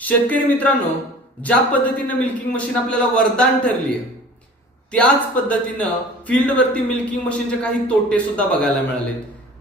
शेतकरी मित्रांनो, ज्या पद्धतीनं मिल्किंग मशीन आपल्याला वरदान ठरली आहे, त्याच पद्धतीनं फील्डवरती मिल्किंग मशीनचे काही तोटे सुद्धा बघायला मिळाले.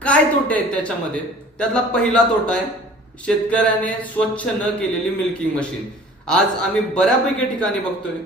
काय तोटे आहेत त्याच्यामध्ये? त्यातला पहिला तोटा आहे शेतकऱ्याने स्वच्छ न केलेली मिल्किंग मशीन. आज आम्ही बऱ्यापैकी ठिकाणी बघतोय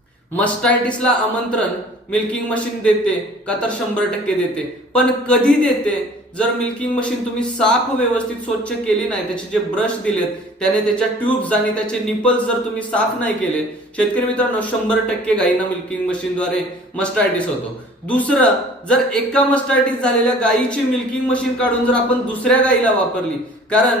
मस्टायटिसला आमंत्रण मिल्किंग मशीन देते का, तर 100% देते. पण कधी देते? जर मिल्किंग मशीन तुम्ही साफ व्यवस्थित स्वच्छ केली नाही, त्याचे जे ब्रश दिलेत त्याने त्याच्या ट्यूब्स आणि त्याचे निपल्स जर तुम्ही साफ नाही केले, शेतकरी मित्रांनो 100% गायींना मिल्किंग मशीनद्वारे मस्टायटिस होतो. दुसरं, जर एका मस्टायटिस झालेल्या गायीची मिल्किंग मशीन काढून जर आपण दुसऱ्या गायीला वापरली, कारण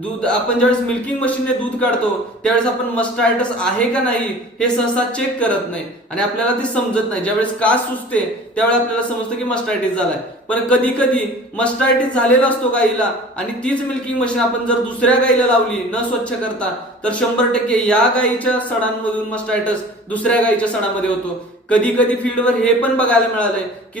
दूध आपण ज्यावेळेस मिल्किंग मशीनने दूध काढतो त्यावेळेस आपण मस्टायटिस आहे का नाही हे सहसा चेक करत नाही आणि आपल्याला ते समजत नाही. ज्यावेळेस कास सुचते त्यावेळेस आपल्याला समजतं की मस्टायटिस झालाय. पण कधी कधी मस्टायटिस झालेला असतो गायीला आणि तीच मिल्किंग मशीन आपण जर दुसऱ्या गायीला लावली न स्वच्छ करता, तर 100% या गायीच्या सडांमधून मस्टायटिस दुसऱ्या गायीच्या सडामध्ये होतो. कधी कधी फील्डवर हे पण बघायला मिळालंय की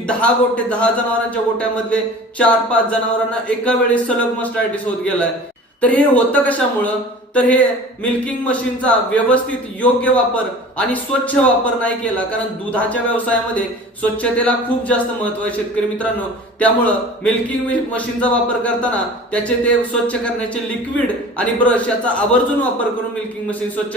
10 जनावरांच्या गोट्यामधले 4-5 जनावरांना एका वेळेस सलग मस्टायटिस होत गेलाय. तर हे होतं कशामुळं? तर हे मिल्किंग मशीनचा व्यवस्थित योग्य वापर आणि स्वच्छ वापर नाही केला. कारण दुधाच्या व्यवसायामध्ये स्वच्छतेला खूप जास्त महत्व आहे शेतकरी मित्रांनो. त्यामुळं मिल्किंग मशीनचा वापर करताना त्याचे ते स्वच्छ करण्याचे लिक्विड आणि ब्रश याचा आवर्जून वापर करून मिल्किंग मशीन स्वच्छ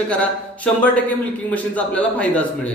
करा. 100% मिल्किंग मशीनचा आपल्याला फायदाच मिळेल.